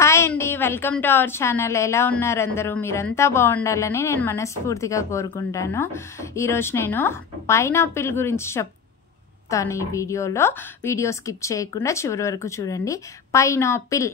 Hi అండి, welcome to our channel. ఎలా ఉన్నారు అందరూ? మీరంతా బాగుండాలని నేను మనస్ఫూర్తిగా కోరుకుంటాను. ఈరోజు నేను పైనాపిల్ గురించి చెప్తాను ఈ వీడియోలో. వీడియో స్కిప్ చేయకుండా చివరి వరకు చూడండి. పైనాపిల్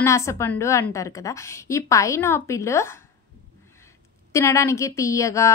అనాసపండు అంటారు కదా. ఈ పైనాపిల్ తినడానికి తీయగా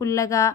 పుల్లగా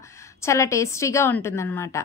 చాలా టేస్టీగా ఉంటుందన్నమాట.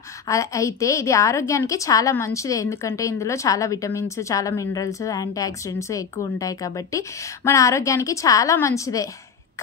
అయితే ఇది ఆరోగ్యానికి చాలా మంచిది. ఎందుకంటే ఇందులో చాలా విటమిన్స్, చాలా మినరల్స్, యాంటీ ఆక్సిడెంట్స్ ఎక్కువ ఉంటాయి కాబట్టి మన ఆరోగ్యానికి చాలా మంచిదే.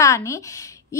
కానీ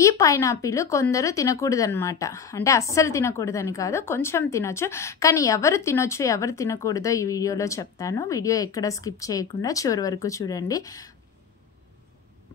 ఈ పైనాపిల్ కొందరు తినకూడదన్నమాట. అంటే అస్సలు తినకూడదని కాదు, కొంచెం తినొచ్చు. కానీ ఎవరు తినొచ్చు ఎవరు తినకూడదో ఈ వీడియోలో చెప్తాను. వీడియో ఎక్కడ స్కిప్ చేయకుండా చివరి వరకు చూడండి.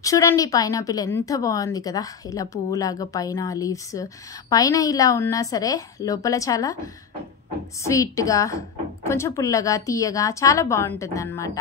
చూడండి, పైనాపిల్ ఎంత బాగుంది కదా. ఇలా పువ్వులాగా పైన లీవ్స్ పైన ఇలా ఉన్నా సరే లోపల చాలా స్వీట్గా, కొంచెం పుల్లగా, తీయగా చాలా బాగుంటుంది అనమాట.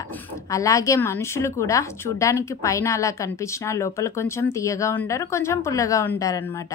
అలాగే మనుషులు కూడా చూడ్డానికి పైన అలా కనిపించినా లోపల కొంచెం తీయగా ఉంటారు, కొంచెం పుల్లగా ఉంటారనమాట.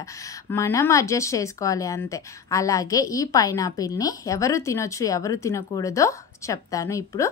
మనం అడ్జస్ట్ చేసుకోవాలి అంతే. అలాగే ఈ పైనాపిల్ని ఎవరు తినొచ్చు ఎవరు తినకూడదో చెప్తాను, ఇప్పుడు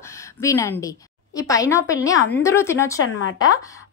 వినండి. ఈ పైనాపిల్ని అందరూ తినొచ్చు అనమాట,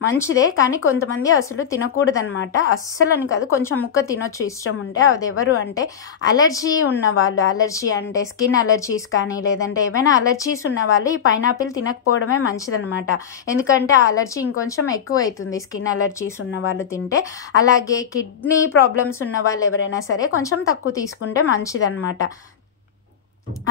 మంచిదే. కానీ కొంతమంది అసలు తినకూడదనమాట. అస్సలు అని కాదు, కొంచెం ముక్క తినొచ్చు ఇష్టం ఉంటే. అది ఎవరు అంటే అలర్జీ ఉన్నవాళ్ళు. అలర్జీ అంటే స్కిన్ అలర్జీస్ కానీ లేదంటే ఏమైనా అలర్జీస్ ఉన్న వాళ్ళు ఈ పైనాపిల్ తినకపోవడమే మంచిదనమాట. ఎందుకంటే ఆ అలర్జీ ఇంకొంచెం ఎక్కువ అవుతుంది స్కిన్ అలర్జీస్ ఉన్న వాళ్ళు తింటే. అలాగే కిడ్నీ ప్రాబ్లమ్స్ ఉన్న వాళ్ళు ఎవరైనా సరే కొంచెం తక్కువ తీసుకుంటే మంచిదన్నమాట.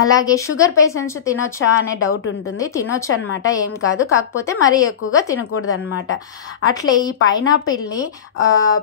అలాగే షుగర్ పేషెంట్స్ తినొచ్చా అనే డౌట్ ఉంటుంది. తినొచ్చు అనమాట, ఏం కాదు. కాకపోతే మరీ ఎక్కువగా తినకూడదు అనమాట. అట్లే ఈ పైనాపిల్ని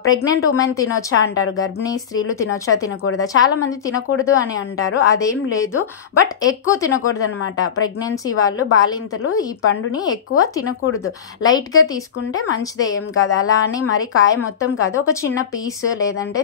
ప్రెగ్నెంట్ ఉమెన్ తినొచ్చా అంటారు. గర్భిణీ స్త్రీలు తినొచ్చా తినకూడదా? చాలామంది తినకూడదు అని అంటారు. అదేం లేదు, బట్ ఎక్కువ తినకూడదు అనమాట. ప్రెగ్నెన్సీ వాళ్ళు, బాలింతలు ఈ పండుని ఎక్కువ తినకూడదు. లైట్గా తీసుకుంటే మంచిదే, ఏం కాదు. అలా అని మరి కాయ మొత్తం కాదు, ఒక చిన్న పీస్ లేదంటే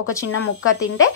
ఒక చిన్న ముక్క తింటే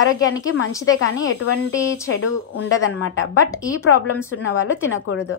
ఆరోగ్యానికి మంచిదే. కానీ ఎటువంటి చెడు ఉండదన్నమాట. బట్ ఈ ప్రాబ్లమ్స్ ఉన్న వాళ్ళు తినకూడదు.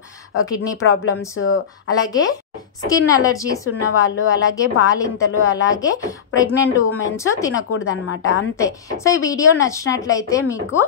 కిడ్నీ ప్రాబ్లమ్స్, అలాగే స్కిన్ అలర్జీస్ ఉన్న వాళ్ళు, అలాగే బాలింతలు, అలాగే ప్రెగ్నెంట్ ఉమెన్స్ తినకూడదు అనమాట, అంతే. సో ఈ వీడియో నచ్చినట్లయితే మీకు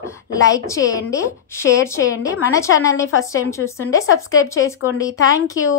లైక్ చేయండి, షేర్ చేయండి. మన ఛానల్ని ఫస్ట్ టైం చూస్తుంటే సబ్స్క్రైబ్ చేసుకోండి. Thank you.